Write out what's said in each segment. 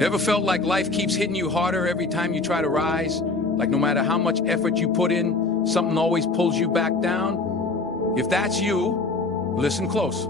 Ever felt like life keeps hitting you harder every time you try to rise? Like no matter how much effort you put in, something always pulls you back down? If that's you, listen close.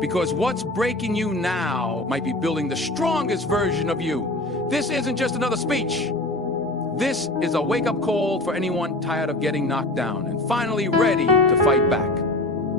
Because what's breaking you now might be building the strongest version of you. This isn't just another speech. This is a wake-up call for anyone tired of getting knocked down and finally ready to fight back.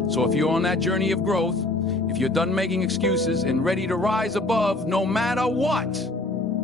So if you're on that journey of growth, if you're done making excuses and ready to rise above no matter what,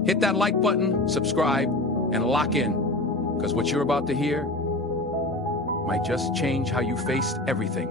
hit that like button, subscribe, and lock in. Because what you're about to hear might just change how you face everything.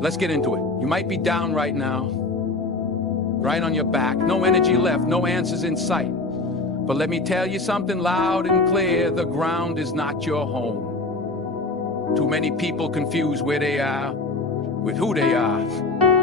Let's get into it. You might be down right now, right on your back, no energy left, no answers in sight. But let me tell you something loud and clear, the ground is not your home. Too many people confuse where they are with who they are.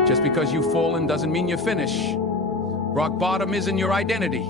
Just because you've fallen doesn't mean you're finished. Rock bottom isn't your identity,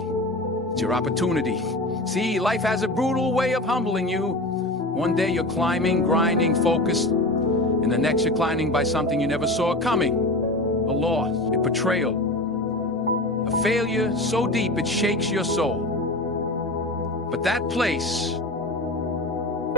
it's your opportunity. See, life has a brutal way of humbling you. One day you're climbing, grinding, focused, and the next you're climbing by something you never saw coming. A loss, a betrayal, a failure so deep it shakes your soul. But that place,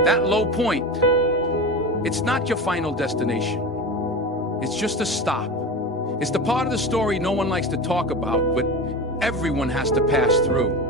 that low point, it's not your final destination. It's just a stop. It's the part of the story no one likes to talk about, but everyone has to pass through.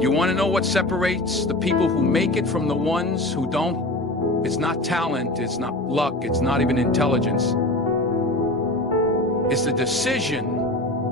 You want to know what separates the people who make it from the ones who don't? It's not talent, it's not luck, it's not even intelligence. It's the decision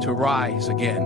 to rise again.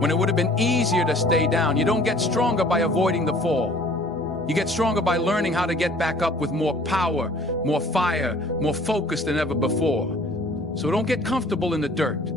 When it would have been easier to stay down, you don't get stronger by avoiding the fall. You get stronger by learning how to get back up with more power, more fire, more focus than ever before. So don't get comfortable in the dirt.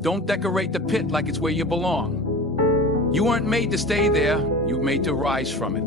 Don't decorate the pit like it's where you belong. You weren't made to stay there, you were made to rise from it.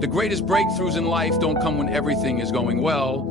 The greatest breakthroughs in life don't come when everything is going well.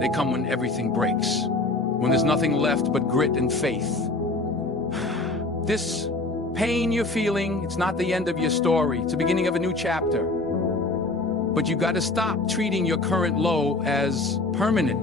They come when everything breaks, when there's nothing left but grit and faith. This pain you're feeling, it's not the end of your story. It's the beginning of a new chapter. But you got to stop treating your current low as permanent.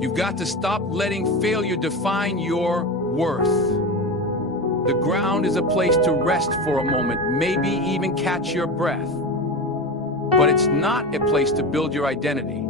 You've got to stop letting failure define your worth. The ground is a place to rest for a moment, maybe even catch your breath. But it's not a place to build your identity.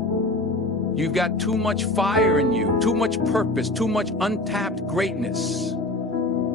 You've got too much fire in you, too much purpose, too much untapped greatness.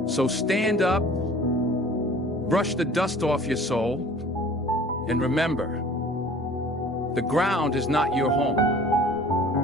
So stand up, brush the dust off your soul, and remember, the ground is not your home.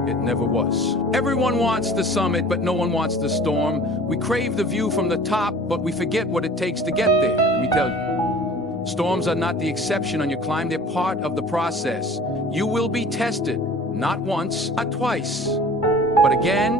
It never was. Everyone wants the summit, but no one wants the storm. We crave the view from the top, but we forget what it takes to get there. Let me tell you, storms are not the exception on your climb, they're part of the process. You will be tested, not once, not twice, but again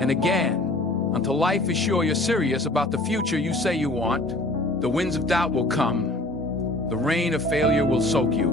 and again, until life is sure you're serious about the future you say you want. The winds of doubt will come. The rain of failure will soak you.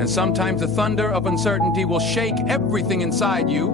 And sometimes the thunder of uncertainty will shake everything inside you.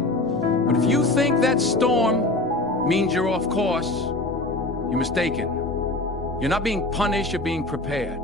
But if you think that storm means you're off course, you're mistaken. You're not being punished, you're being prepared.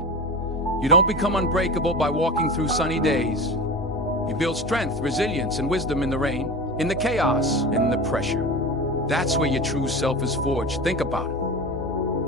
You don't become unbreakable by walking through sunny days. You build strength, resilience, and wisdom in the rain, in the chaos, in the pressure. That's where your true self is forged. Think about it.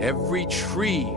Every tree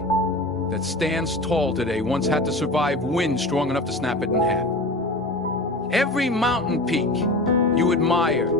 that stands tall today once had to survive wind strong enough to snap it in half. Every mountain peak you admire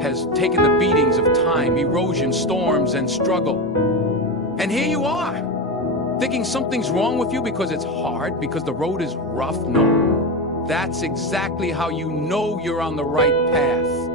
has taken the beatings of time, erosion, storms, and struggle. And here you are, thinking something's wrong with you because it's hard, because the road is rough. No, that's exactly how you know you're on the right path.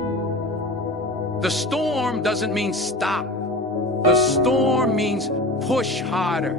The storm doesn't mean stop. The storm means push harder.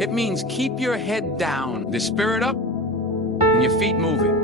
It means keep your head down, the spirit up, and your feet moving.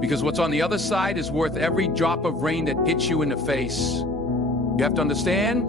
Because what's on the other side is worth every drop of rain that hits you in the face. You have to understand,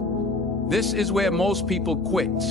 this is where most people quit.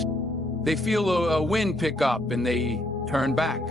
They feel a wind pick up and they turn back.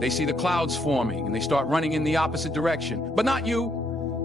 They see the clouds forming and they start running in the opposite direction. But not you.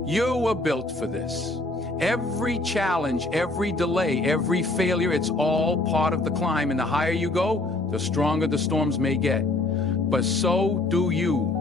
You were built for this. Every challenge, every delay, every failure, it's all part of the climb. And the higher you go, the stronger the storms may get. But so do you.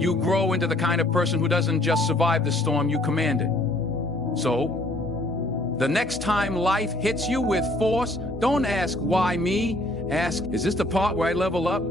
You grow into the kind of person who doesn't just survive the storm, you command it. So, The next time life hits you with force, don't ask, why me? Ask, is this the part where I level up?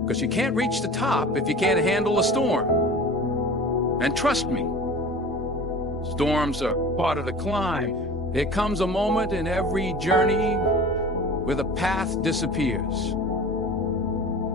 Because you can't reach the top if you can't handle a storm. And trust me, storms are part of the climb. There comes a moment in every journey where the path disappears,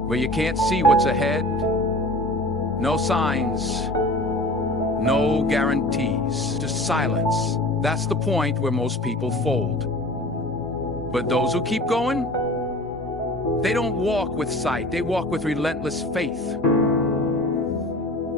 where you can't see what's ahead, no signs, no guarantees, just silence. That's the point where most people fold. But those who keep going, they don't walk with sight, they walk with relentless faith.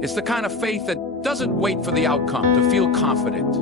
It's the kind of faith that doesn't wait for the outcome to feel confident.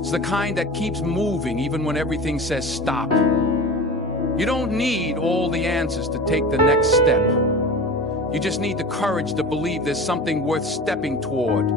It's the kind that keeps moving even when everything says stop. You don't need all the answers to take the next step. You just need the courage to believe there's something worth stepping toward.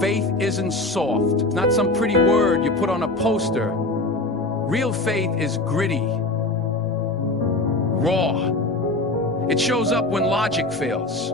Faith isn't soft. It's not some pretty word you put on a poster. Real faith is gritty, raw. It shows up when logic fails,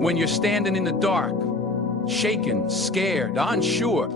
when you're standing in the dark, shaken, scared, unsure,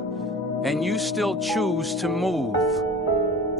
and you still choose to move.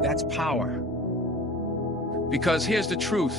That's power. Because here's the truth.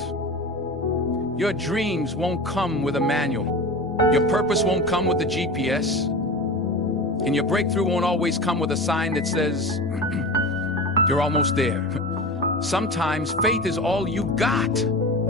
Your dreams won't come with a manual. Your purpose won't come with the GPS. And your breakthrough won't always come with a sign that says, you're almost there. Sometimes faith is all you got,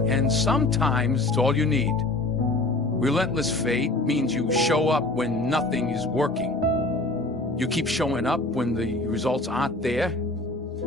and sometimes it's all you need. Relentless faith means you show up when nothing is working. You keep showing up when the results aren't there.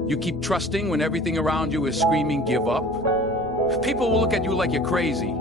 You keep trusting when everything around you is screaming, give up. People will look at you like you're crazy.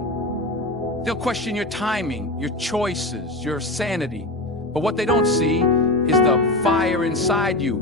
They'll question your timing, your choices, your sanity. But what they don't see is the fire inside you.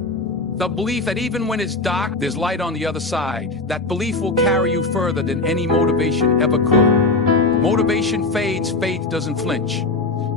The belief that even when it's dark, there's light on the other side. That belief will carry you further than any motivation ever could. Motivation fades, faith doesn't flinch.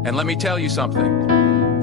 And let me tell you something.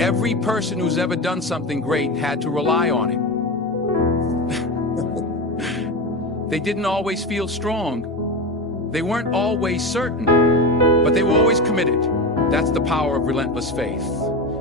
Every person who's ever done something great had to rely on it. They didn't always feel strong. They weren't always certain, but they were always committed. That's the power of relentless faith.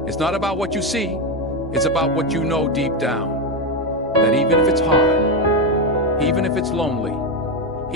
It's not about what you see, it's about what you know deep down. That even if it's hard, even if it's lonely,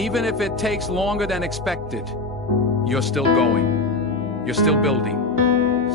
even if it takes longer than expected, you're still going, you're still building,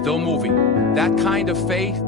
still moving. That kind of faith,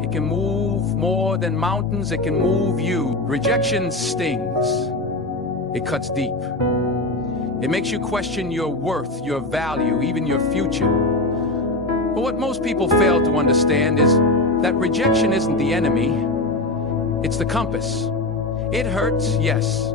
it can move more than mountains, it can move you. Rejection stings, it cuts deep. It makes you question your worth, your value, even your future. But what most people fail to understand is that rejection isn't the enemy, it's the compass. It hurts, yes,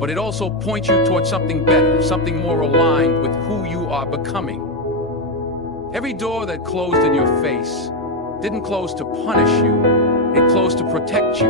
but it also points you towards something better, something more aligned with who you are becoming. Every door that closed in your face didn't close to punish you, it closed to protect you,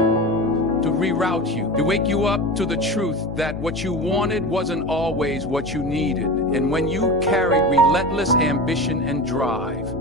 to reroute you, to wake you up to the truth that what you wanted wasn't always what you needed. And when you carry relentless ambition and drive,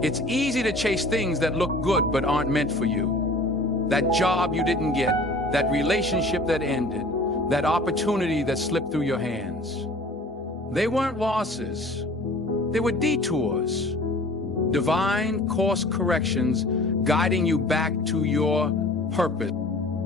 it's easy to chase things that look good but aren't meant for you. That job you didn't get, that relationship that ended, that opportunity that slipped through your hands. They weren't losses, they were detours. Divine course corrections guiding you back to your purpose.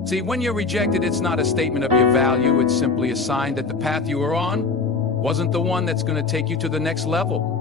See, when you're rejected, it's not a statement of your value, it's simply a sign that the path you were on wasn't the one that's going to take you to the next level.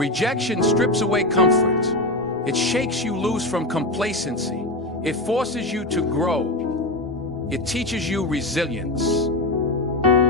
Rejection strips away comfort. It shakes you loose from complacency. It forces you to grow. It teaches you resilience.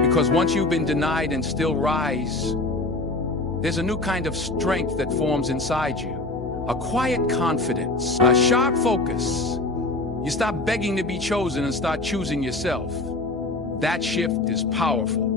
Because once you've been denied and still rise, there's a new kind of strength that forms inside you. A quiet confidence, a sharp focus. You stop begging to be chosen and start choosing yourself. That shift is powerful.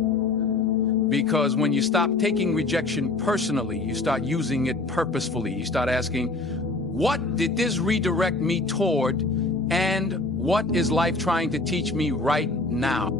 Because when you stop taking rejection personally, you start using it purposefully. You start asking, what did this redirect me toward, and what is life trying to teach me right now?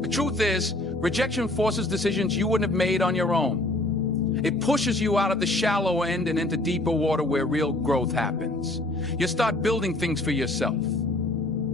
The truth is, rejection forces decisions you wouldn't have made on your own. It pushes you out of the shallow end and into deeper water where real growth happens. You start building things for yourself.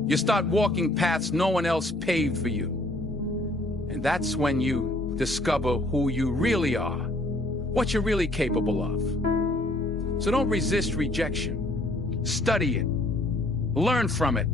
You start walking paths no one else paved for you. And that's when you discover who you really are, what you're really capable of. So don't resist rejection. Study it. Learn from it.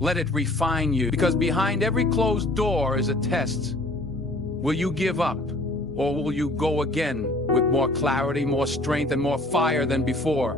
Let it refine you, because behind every closed door is a test. Will you give up, or will you go again with more clarity, more strength, and more fire than before?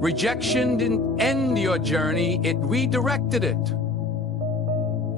Rejection didn't end your journey, it redirected it.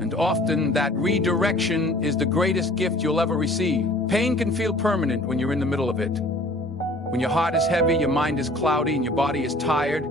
And often that redirection is the greatest gift you'll ever receive. Pain can feel permanent when you're in the middle of it. When your heart is heavy, your mind is cloudy, and your body is tired,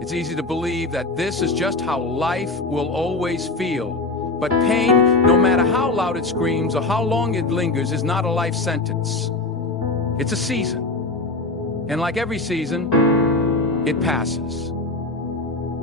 it's easy to believe that this is just how life will always feel. But pain, no matter how loud it screams or how long it lingers, is not a life sentence. It's a season. And like every season, it passes.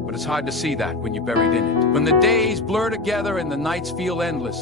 But it's hard to see that when you're buried in it. When the days blur together and the nights feel endless,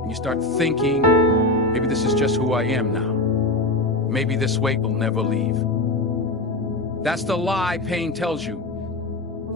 and you start thinking, maybe this is just who I am now. Maybe this weight will never leave. That's the lie pain tells you.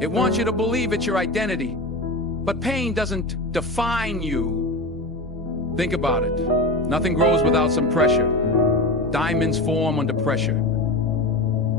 It wants you to believe it's your identity. But pain doesn't define you. Think about it. Nothing grows without some pressure. Diamonds form under pressure.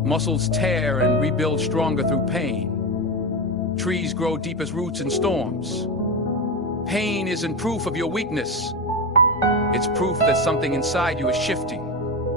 Muscles tear and rebuild stronger through pain. Trees grow deepest roots in storms. Pain isn't proof of your weakness. It's proof that something inside you is shifting,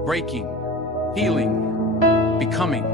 breaking, healing, becoming.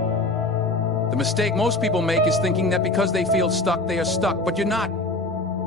The mistake most people make is thinking that because they feel stuck, they are stuck, but you're not.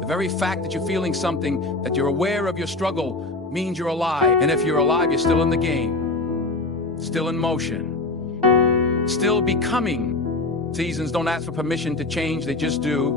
The very fact that you're feeling something, that you're aware of your struggle, means you're alive. And if you're alive, you're still in the game, still in motion, still becoming. Seasons don't ask for permission to change, they just do.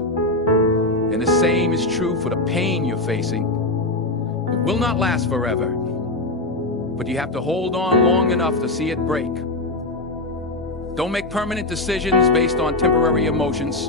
And the same is true for the pain you're facing. It will not last forever, but you have to hold on long enough to see it break. Don't make permanent decisions based on temporary emotions.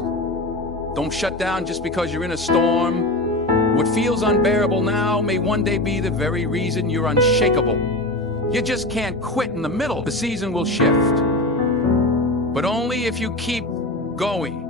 Don't shut down just because you're in a storm. What feels unbearable now may one day be the very reason you're unshakable. You just can't quit in the middle. The season will shift, but only if you keep going.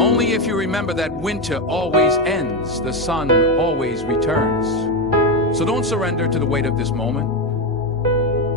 Only if you remember that winter always ends, the sun always returns. So don't surrender to the weight of this moment.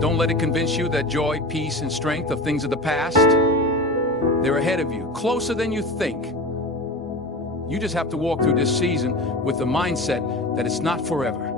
Don't let it convince you that joy, peace, and strength are things of the past. They're ahead of you, closer than you think. You just have to walk through this season with the mindset that it's not forever.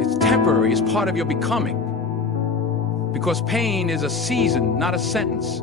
It's temporary, it's part of your becoming. Because pain is a season, not a sentence.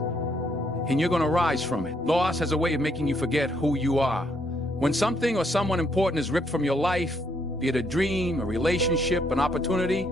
And you're gonna rise from it. Loss has a way of making you forget who you are. When something or someone important is ripped from your life, be it a dream, a relationship, an opportunity,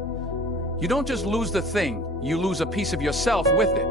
you don't just lose the thing, you lose a piece of yourself with it.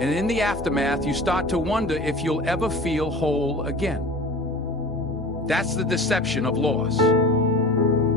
And in the aftermath, you start to wonder if you'll ever feel whole again. That's the deception of loss.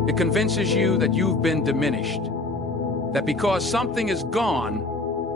It convinces you that you've been diminished, that because something is gone,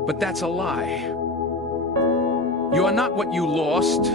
but that's a lie. You are not what you lost,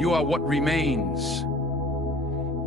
you are what remains.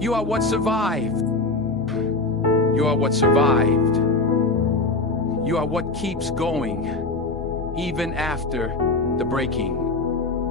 You are what survived. You are what survived. You are what keeps going, even after the breaking.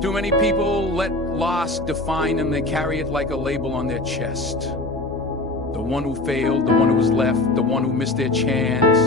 Too many people let loss define them. They carry it like a label on their chest. The one who failed, the one who was left, the one who missed their chance.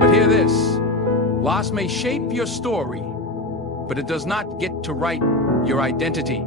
But hear this, loss may shape your story, but it does not get to write your identity.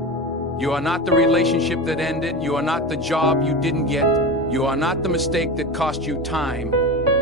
You are not the relationship that ended. You are not the job you didn't get. You are not the mistake that cost you time.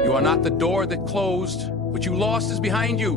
You are not the door that closed. What you lost is behind you.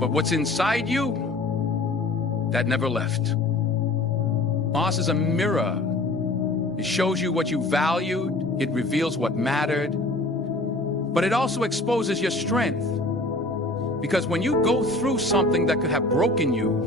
But what's inside you, that never left. Loss is a mirror. It shows you what you valued. It reveals what mattered. But it also exposes your strength. Because when you go through something that could have broken you,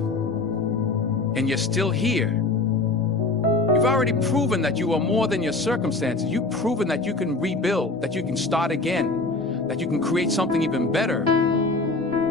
and you're still here, you've already proven that you are more than your circumstances. You've proven that you can rebuild, that you can start again, that you can create something even better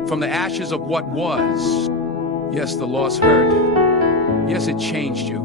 from the ashes of what was. Yes, the loss hurt. Yes, it changed you.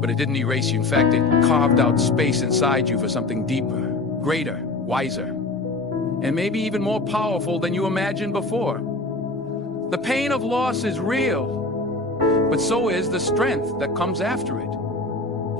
But it didn't erase you. In fact, it carved out space inside you for something deeper, greater, wiser, and maybe even more powerful than you imagined before. The pain of loss is real. But so is the strength that comes after it.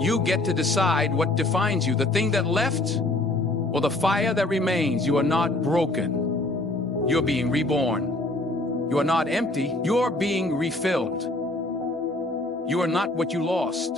You get to decide what defines you, the thing that left or the fire that remains. You are not broken. You're being reborn. You are not empty. You're being refilled. You are not what you lost.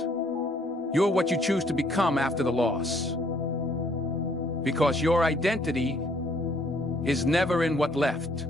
You're what you choose to become after the loss. Because your identity is never in what left.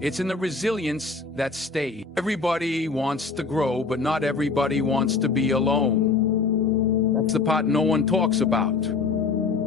It's in the resilience that stayed. Everybody wants to grow, but not everybody wants to be alone. That's the part no one talks about.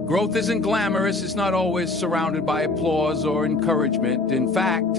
Growth isn't glamorous. It's not always surrounded by applause or encouragement. In fact,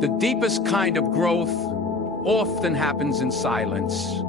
the deepest kind of growth often happens in silence.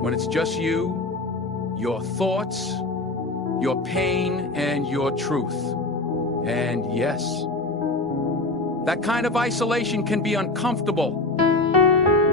When it's just you, your thoughts, your pain, and your truth. And yes, that kind of isolation can be uncomfortable,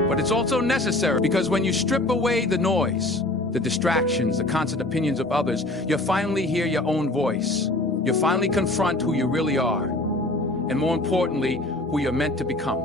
but it's also necessary, because when you strip away the noise, the distractions, the constant opinions of others, you finally hear your own voice. You finally confront who you really are, and more importantly, who you're meant to become.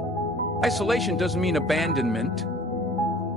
Isolation doesn't mean abandonment.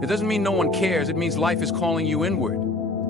It doesn't mean no one cares. It means life is calling you inward,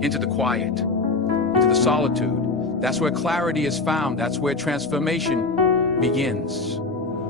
into the quiet, into the solitude. That's where clarity is found. That's where transformation begins.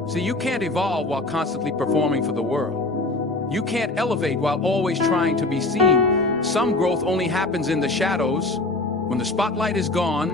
See, you can't evolve while constantly performing for the world. You can't elevate while always trying to be seen. Some growth only happens in the shadows, when the spotlight is gone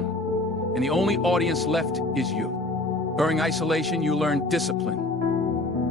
and the only audience left is you. During isolation, you learn discipline.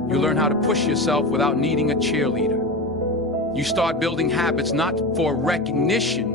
You learn how to push yourself without needing a cheerleader. You start building habits not for recognition,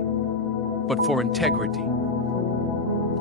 but for integrity.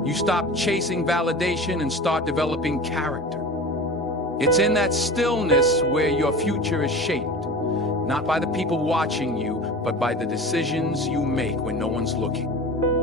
You stop chasing validation and start developing character. It's in that stillness where your future is shaped, not by the people watching you, but by the decisions you make when no one's looking.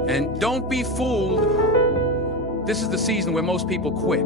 And don't be fooled. This is the season where most people quit,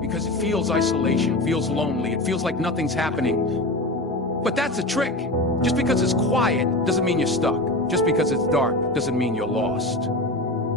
because it feels isolation, feels lonely, it feels like nothing's happening. But that's the trick. Just because it's quiet doesn't mean you're stuck. Just because it's dark doesn't mean you're lost.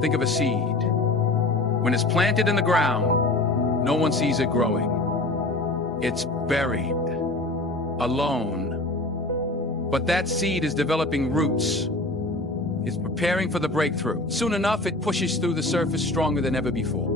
Think of a seed. When it's planted in the ground, no one sees it growing. It's buried, alone. But that seed is developing roots. It's preparing for the breakthrough. Soon enough, it pushes through the surface stronger than ever before.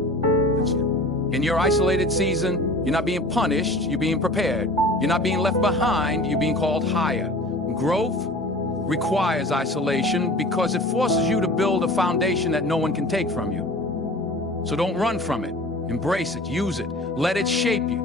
In your isolated season, you're not being punished, you're being prepared. You're not being left behind, you're being called higher. Growth requires isolation because it forces you to build a foundation that no one can take from you. So don't run from it. Embrace it, use it, let it shape you.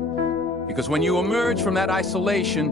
Because when you emerge from that isolation,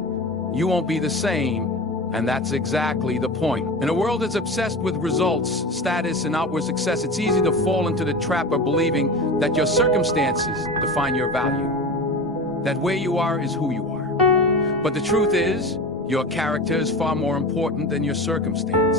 you won't be the same. And that's exactly the point. In a world that's obsessed with results, status, and outward success, it's easy to fall into the trap of believing that your circumstances define your value. That where you are is who you are. But the truth is, your character is far more important than your circumstance.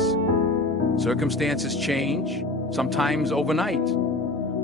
Circumstances change, sometimes overnight.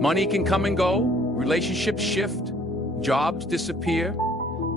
Money can come and go, relationships shift, jobs disappear,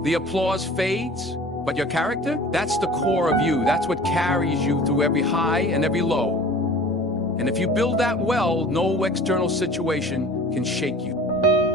the applause fades, but your character, that's the core of you. That's what carries you through every high and every low. And if you build that well, no external situation can shake you.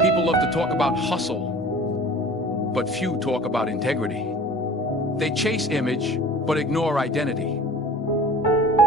People love to talk about hustle, but few talk about integrity. They chase image, but ignore identity.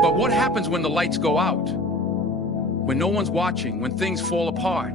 But what happens when the lights go out? When no one's watching, when things fall apart?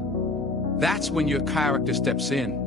That's when your character steps in.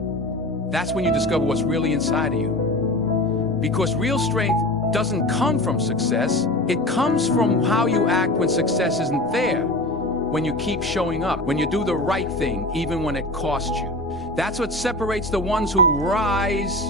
That's when you discover what's really inside of you. Because real strength doesn't come from success. It comes from how you act when success isn't there. When you keep showing up, when you do the right thing, even when it costs you. That's what separates the ones who rise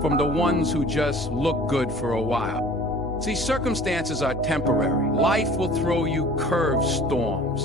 from the ones who just look good for a while. See, circumstances are temporary. Life will throw you curved storms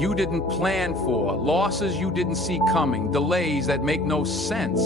you didn't plan for, losses you didn't see coming, delays that make no sense.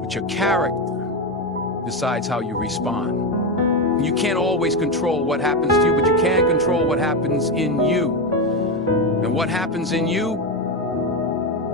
But your character decides how you respond. You can't always control what happens to you, but you can control what happens in you. And what happens in you,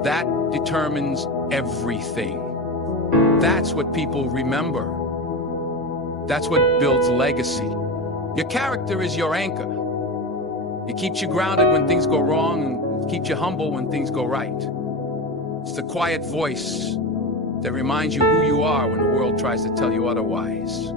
that determines everything. That's what people remember. That's what builds legacy. Your character is your anchor. It keeps you grounded when things go wrong and keeps you humble when things go right. It's the quiet voice that reminds you who you are when the world tries to tell you otherwise.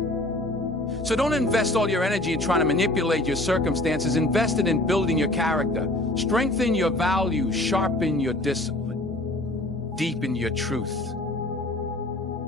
So don't invest all your energy in trying to manipulate your circumstances. Invest it in building your character. Strengthen your values, sharpen your discipline. deepen your truth.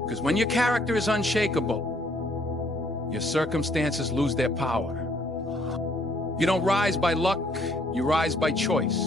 Because when your character is unshakable, your circumstances lose their power. You don't rise by luck, you rise by choice.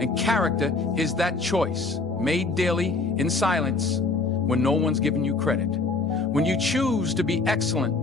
And character is that choice, made daily in silence when no one's giving you credit. When you choose to be excellent,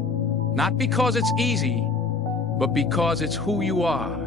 not because it's easy, but because it's who you are.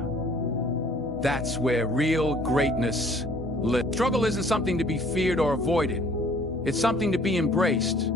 That's where real greatness lives. Struggle isn't something to be feared or avoided. It's something to be embraced.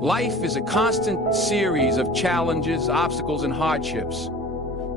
Life is a constant series of challenges, obstacles, and hardships.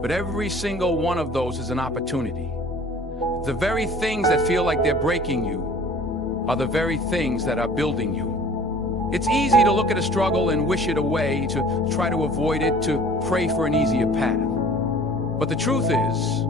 But every single one of those is an opportunity. The very things that feel like they're breaking you are the very things that are building you. It's easy to look at a struggle and wish it away, to try to avoid it, to pray for an easier path. But the truth is,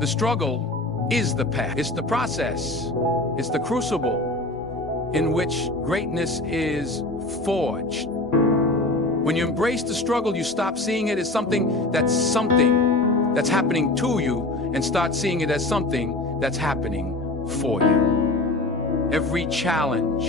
the struggle is the path. It's the process. It's the crucible in which greatness is forged. When you embrace the struggle, you stop seeing it as something that's happening to you and start seeing it as something that's happening for you. Every challenge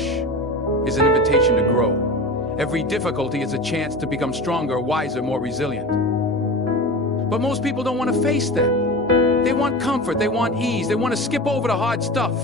is an invitation to grow. Every difficulty is a chance to become stronger, wiser, more resilient. But most people don't want to face that. They want comfort, they want ease, they want to skip over the hard stuff,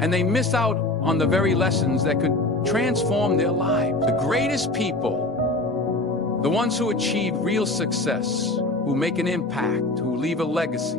and they miss out on the very lessons that could transform their lives. The greatest people, the ones who achieve real success, who make an impact, who leave a legacy,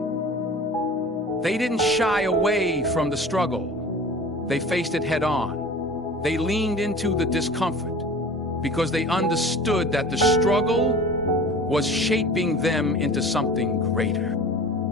they didn't shy away from the struggle. They faced it head on. They leaned into the discomfort because they understood that the struggle was shaping them into something greater.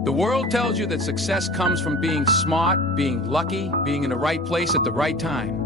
The world tells you that success comes from being smart, being lucky, being in the right place at the right time.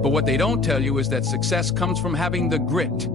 But what they don't tell you is that success comes from having the grit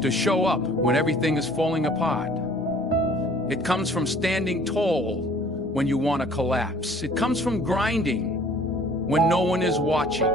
to show up when everything is falling apart. It comes from standing tall when you want to collapse. It comes from grinding when no one is watching.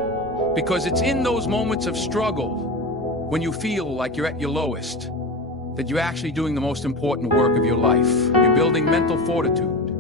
Because it's in those moments of struggle, when you feel like you're at your lowest, that you're actually doing the most important work of your life. You're building mental fortitude.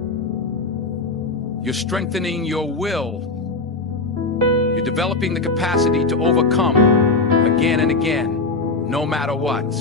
You're strengthening your will. You're developing the capacity to overcome again and again, no matter what.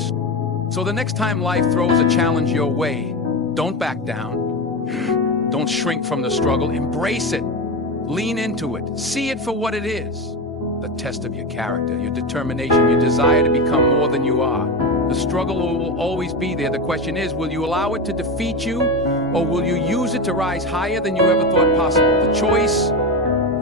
So the next time life throws a challenge your way, don't back down. Don't shrink from the struggle. Embrace it. Lean into it. See it for what it is. The test of your character, your determination, your desire to become more than you are. The struggle will always be there. The question is, will you allow it to defeat you, or will you use it to rise higher than you ever thought possible? The choice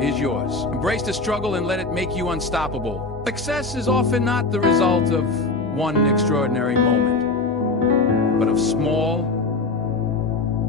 is yours. Embrace the struggle and let it make you unstoppable. Success is often not the result of one extraordinary moment, but of small,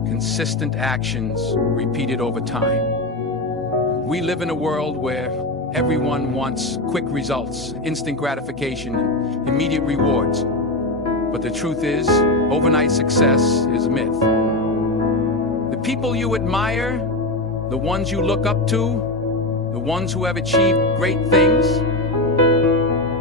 consistent actions repeated over time. We live in a world where everyone wants quick results, instant gratification, immediate rewards. But the truth is, overnight success is a myth. The people you admire, the ones you look up to, the ones who have achieved great things,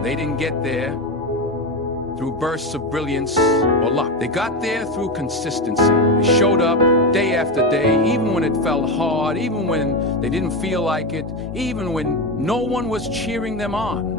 they didn't get there through bursts of brilliance or luck. They got there through consistency. They showed up day after day, even when it felt hard, even when they didn't feel like it, even when no one was cheering them on.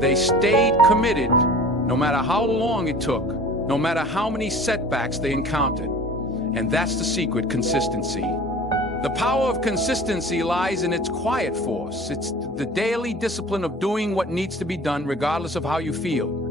They stayed committed, no matter how long it took, no matter how many setbacks they encountered. And that's the secret: consistency. The power of consistency lies in its quiet force. It's the daily discipline of doing what needs to be done, regardless of how you feel.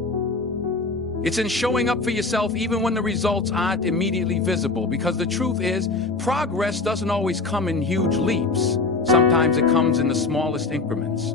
It's in showing up for yourself even when the results aren't immediately visible, because the truth is, progress doesn't always come in huge leaps. Sometimes it comes in the smallest increments.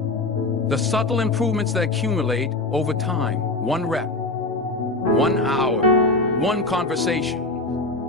The subtle improvements that accumulate over time. One rep, 1 hour, one conversation,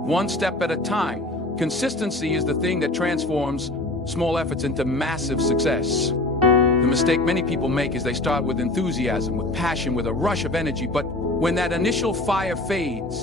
one step at a time. Consistency is the thing that transforms small efforts into massive success. The mistake many people make is they start with enthusiasm, with passion, with a rush of energy, but when that initial fire fades,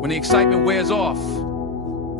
when the excitement wears off,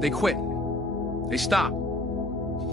they quit, they stop,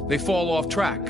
they fall off track.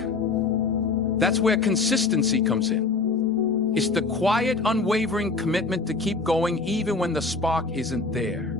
That's where consistency comes in. It's the quiet, unwavering commitment to keep going even when the spark isn't there.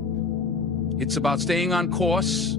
It's about staying on course,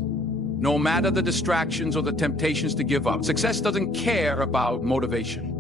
no matter the distractions or the temptations to give up. Success doesn't care about motivation.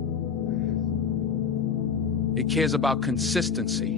It cares about consistency.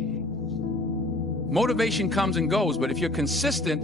Motivation comes and goes, but if you're consistent,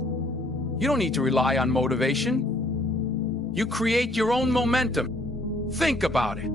you don't need to rely on motivation. You create your own momentum. Think about it.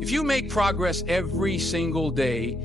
If you make progress every single day,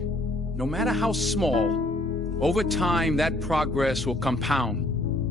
no matter how small, over time that progress will compound.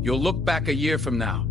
You'll look back a year from now,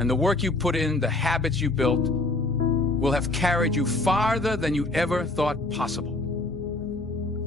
and the work you put in, the habits you built, will have carried you farther than you ever thought possible.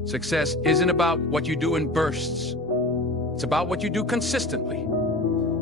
Success isn't about what you do in bursts. It's about what you do consistently.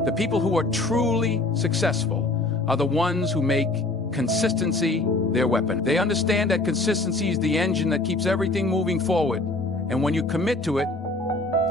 The people who are truly successful are the ones who make consistency their weapon. They understand that consistency is the engine that keeps everything moving forward. And when you commit to it,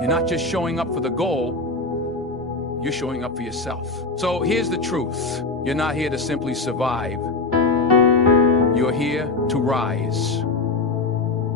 you're not just showing up for the goal, you're showing up for yourself. So here's the truth. You're not here to simply survive. You're here to rise,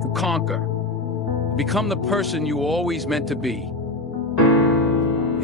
to conquer, become the person you were always meant to be.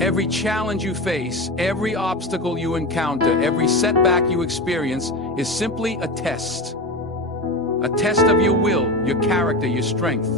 Every challenge you face, every obstacle you encounter, every setback you experience is simply a test of your will, your character, your strength.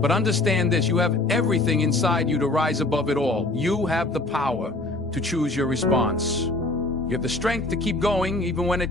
But understand this, you have everything inside you to rise above it all. You have the power to choose your response. You have the strength to keep going even when it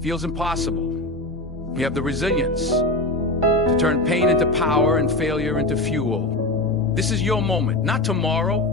feels impossible. You have the resilience to turn pain into power and failure into fuel. This is your moment, not tomorrow,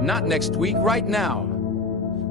not next week, right now.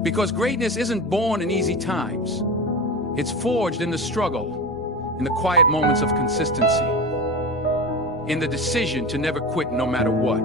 Because greatness isn't born in easy times. It's forged in the struggle, in the quiet moments of consistency, in the decision to never quit no matter what.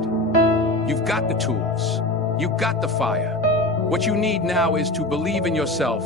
You've got the tools. You've got the fire. What you need now is to believe in yourself,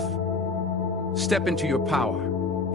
step into your power,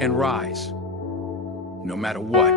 and rise, no matter what.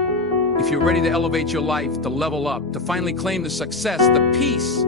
If you're ready to elevate your life, to level up, to finally claim the success, the peace,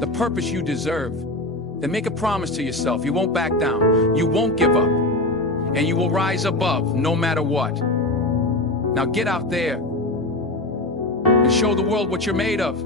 the purpose you deserve, then make a promise to yourself. You won't back down. You won't give up. And you will rise above no matter what. Now get out there and show the world what you're made of.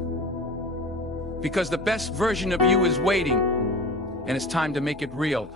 Because the best version of you is waiting, and it's time to make it real.